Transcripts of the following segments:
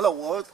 Hello world.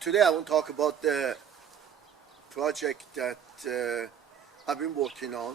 Today I want to talk about the project that I've been working on,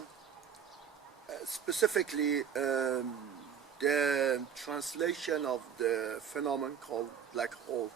specifically the translation of the phenomenon called black hole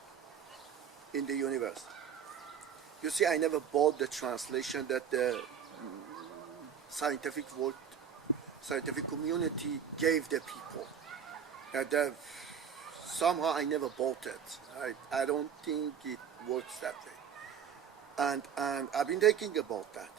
in the universe. You see, I never bought the translation that the scientific world, scientific community gave the people. Somehow I never bought it. I don't think it works that way. And I've been thinking about that.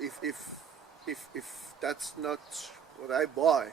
If that's not what I buy,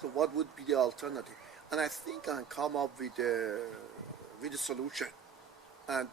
so what would be the alternative? And I think I come up with a solution. And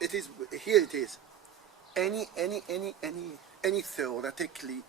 it is here. It is any theoretically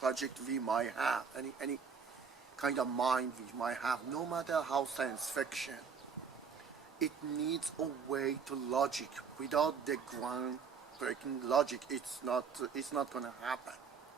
project we might have, any kind of mind we might have, no matter how science fiction, it needs a way to logic. Without the groundbreaking logic, it's not going to happen.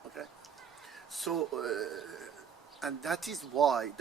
Okay, so and that is why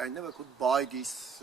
I never could buy this.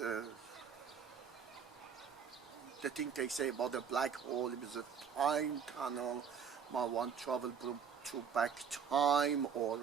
The thing they say about the black hole, it was a time tunnel. One travel to back time, or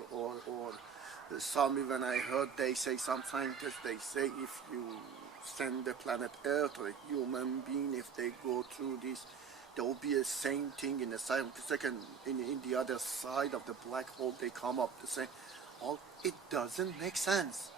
some, even I heard they say, some scientists, they say if you send the planet Earth or a human being, if they go through this, there will be the same thing in the second in the other side of the black hole. They come up the same. Oh, it doesn't make sense.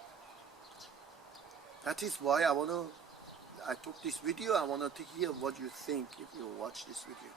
That is why I took this video. I wanted to hear what you think if you watch this video.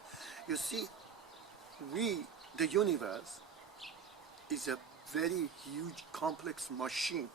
You see, the universe is a very huge, complex machine.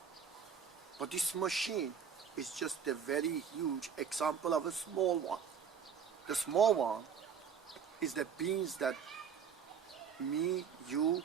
But this machine is just a very huge example of a small one. The small one is the beings that me, you,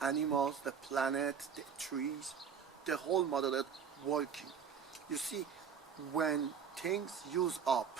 animals, the planet, the trees, the whole Mother Earth working. You see, when things use up,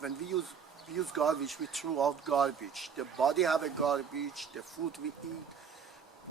when we use garbage, we throw out garbage. The body have a garbage, the food we eat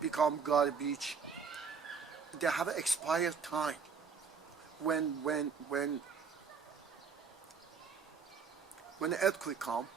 become garbage. They have an expired time. When the earthquake come,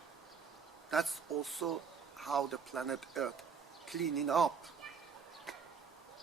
that's also how the planet Earth cleaning up.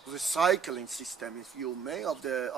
Recycling system, if you may, of the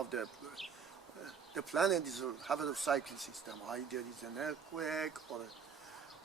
planet is have a recycling system. Either is an earthquake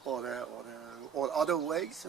or other ways,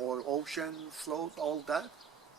or ocean flows, all that.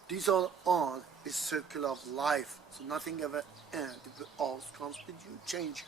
These are all a circle of life. So nothing ever ends. It all constantly change.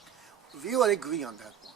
We all agree on that one.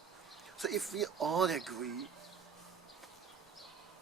So if we all agree,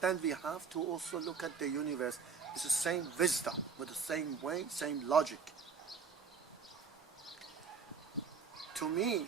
then we have to also look at the universe. It's the same wisdom, with the same way, same logic. To me,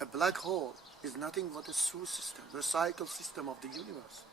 a black hole is nothing but a sewer system, recycle system of the universe.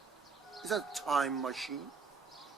It's a time machine.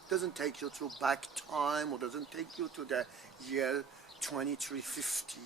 It doesn't take you to back time, or doesn't take you to the year 2350.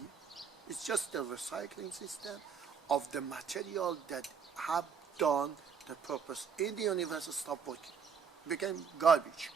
It's just a recycling system of the material that have done the purpose in the universe, stop working, became garbage.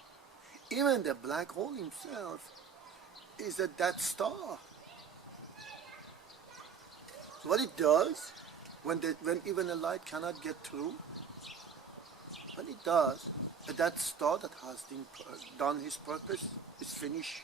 Even the black hole himself is a dead star. So what it does, when even a light cannot get through, when it does, that star that has done his purpose, is finished,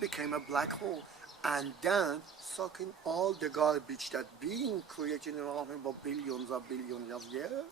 became a black hole, and then sucking all the garbage that being created around him for billions of years,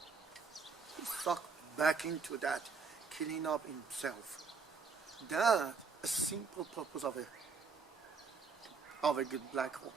he sucked back into that, killing up himself. That a simple purpose of a good black hole.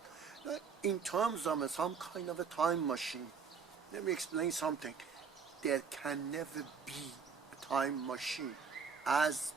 In terms of some kind of a time machine, let me explain something. There can never be a time machine, as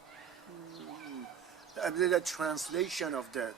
the translation of the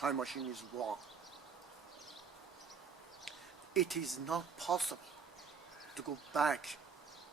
time machine is wrong. It is not possible to go back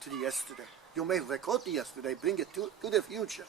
to the yesterday. You may record the yesterday, bring it to the future,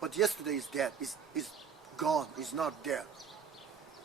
but yesterday is dead, is gone, is not there.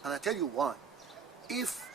And I tell you why. If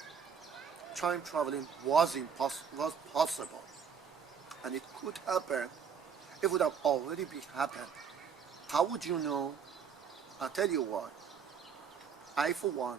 time traveling was possible, and it could happen, it would have already happened How would you know? I'll tell you what. I, for one,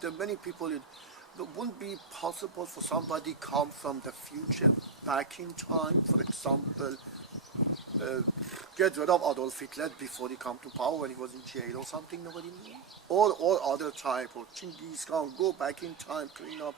there are many people, it wouldn't be possible for somebody come from the future back in time, for example, get rid of Adolf Hitler before he come to power when he was in jail or something, nobody knew. Or other type, or Genghis Khan, go back in time, clean up,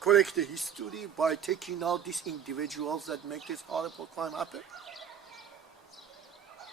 correct the history by taking out these individuals that make this horrible crime happen.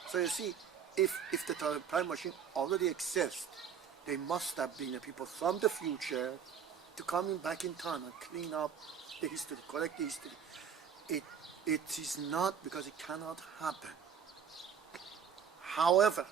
So you see, if the time machine already exists, they must have been the people from the future to come in back in time and clean up the history, correct the history. It is not, because it cannot happen. However,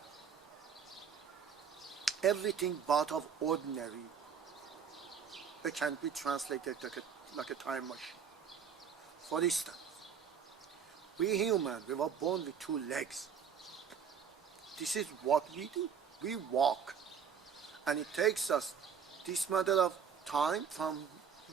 everything but of ordinary, it can be translated like a time machine. For instance, we humans, we were born with 2 legs. This is what we do. We walk. And it takes us this matter of time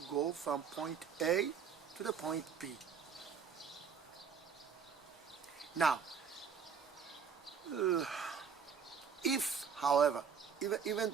go from point A to the point B. Now, if, however, even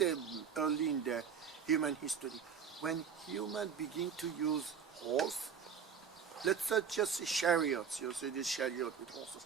early in the human history, when humans begin to use horse, let's say just chariots, you see this chariot with horses,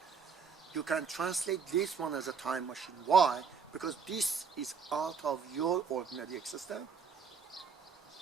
you can translate this one as a time machine. Why? Because this is out of your ordinary existence,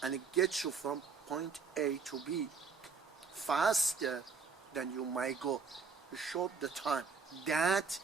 and it gets you from point A to B faster than you might go. You short the time that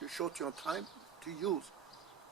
you short your time to use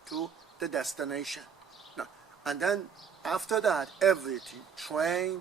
to the destination. Now, and then after that, everything, train,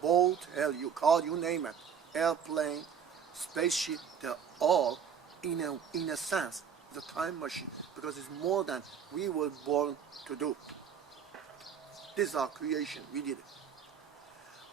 boat, hell, you call, you name it, airplane, spaceship, they're all in a sense the time machine, because it's more than we were born to do. This is our creation. We did it.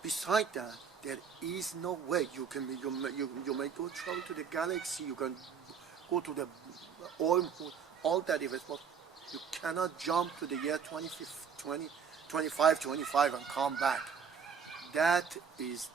Beside that, there is no way you may go travel to the galaxy. You can go to the all that if it's possible. You cannot jump to the year 2525 and come back. That is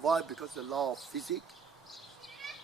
why, because the law of physics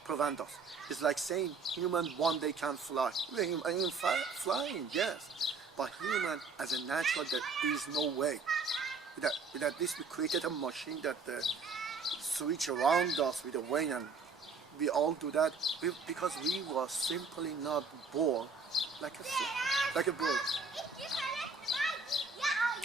prevent us. It's like saying human one day can fly. Flying, yes, but human as a natural, there is no way. That this we created a machine that switch around us with a wing, and we all do that because we were simply not born like a bird,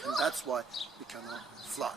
and that's why we cannot fly.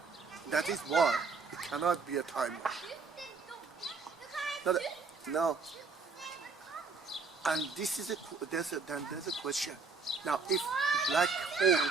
That is why it cannot be a time machine. Now, and this is there's a question. Now, if black hole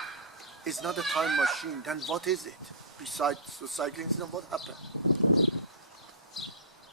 is not a time machine, then what is it? Besides the cycling system, what happened?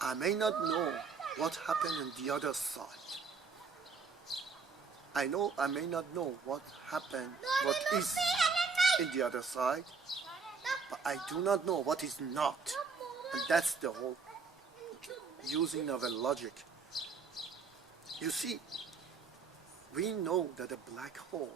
I may not know what happened on the other side. I may not know what happened, what is in the other side, but I do not know what is not. And that's the whole using of a logic. You see, we know that a black hole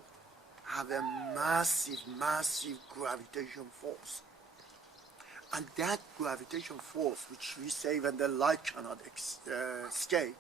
have a massive gravitation force. And that gravitation force, which we say when the light cannot escape,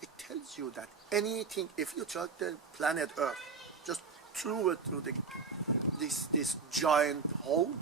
it tells you that anything, if you take the planet Earth, just threw it through this giant hole,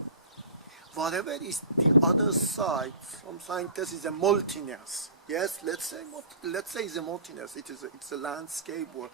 whatever is the other side, some scientists is a multiness. Yes, let's say it's a multiness. It's a landscape where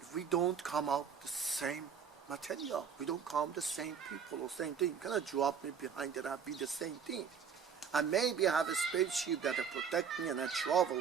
if we don't come out the same material, we don't come the same people or same thing. You cannot drop me behind it and be the same thing. And maybe I have a spaceship that will protect me and I travel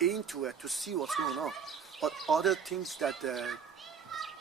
into it to see what's going on. But other things that,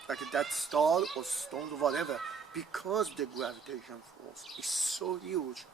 like that star or stone or whatever, because the gravitation force is so huge,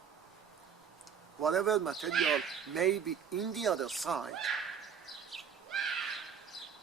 whatever material may be in the other side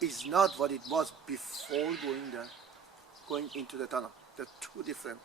is not what it was before going into the tunnel. They're two different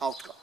outcomes.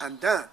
And then,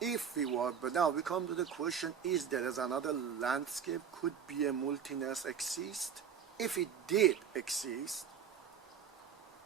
if we were, but now we come to the question, is there another landscape? Could be a multiness exist? If it did exist,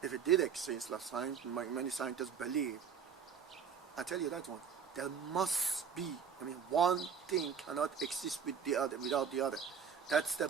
many scientists believe, I tell you that one, there must be, one thing cannot exist with the other, without the other. That's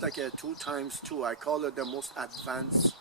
like a 2 times 2. I call it the most advanced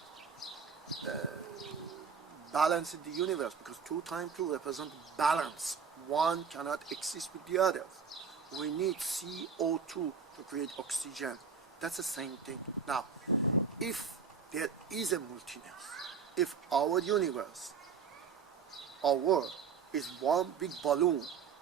balance in the universe, because 2 times 2 represents balance. One cannot exist with the other. We need CO2 to create oxygen. That's the same thing. Now, if there is a multiverse, if our universe, our world, is one big balloon,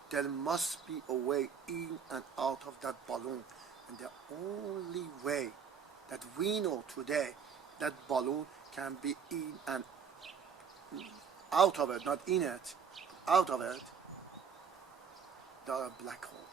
there must be a way in and out of that balloon. And the only way that we know today that balloon can be in and out of it, not in it, out of it, there are black holes.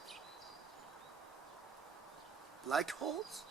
Black holes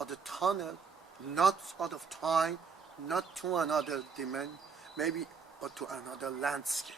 are the tunnel, not out of time, not to another dimension, maybe, but to another landscape.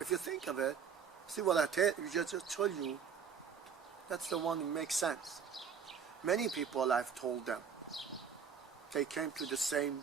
If you think of it, see what I just told you, that's the one that makes sense. Many people, I've told them, they came to the same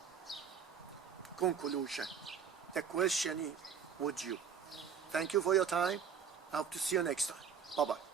conclusion. The question is, would you? Thank you for your time. I hope to see you next time. Bye-bye.